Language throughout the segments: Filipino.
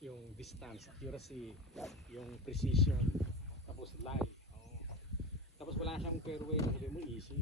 yung distance, accuracy, yung precision, tapos lie. Tapos wala siyang fairway na sabi mo easy.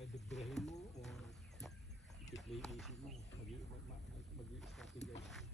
Either birahin mo o i-play easy mo, mag-strategize mo.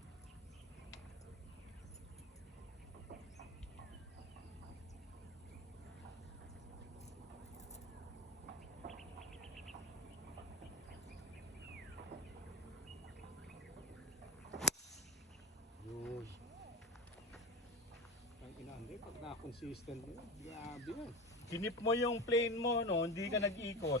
Pag na-consistent mo, grabe yan. Kinip mo yung plane mo, no? Hindi ka nag-ikot.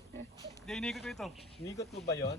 Hindi, inikot ko ito. Inikot mo ba yon?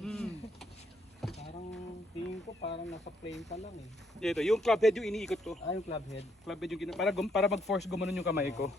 Parang tingin ko parang nasa plane ka lang eh. Ito, yung club head yung iniikot ko. Ah, yung club head. Club head yung para mag-force gumanon yung kamay ko.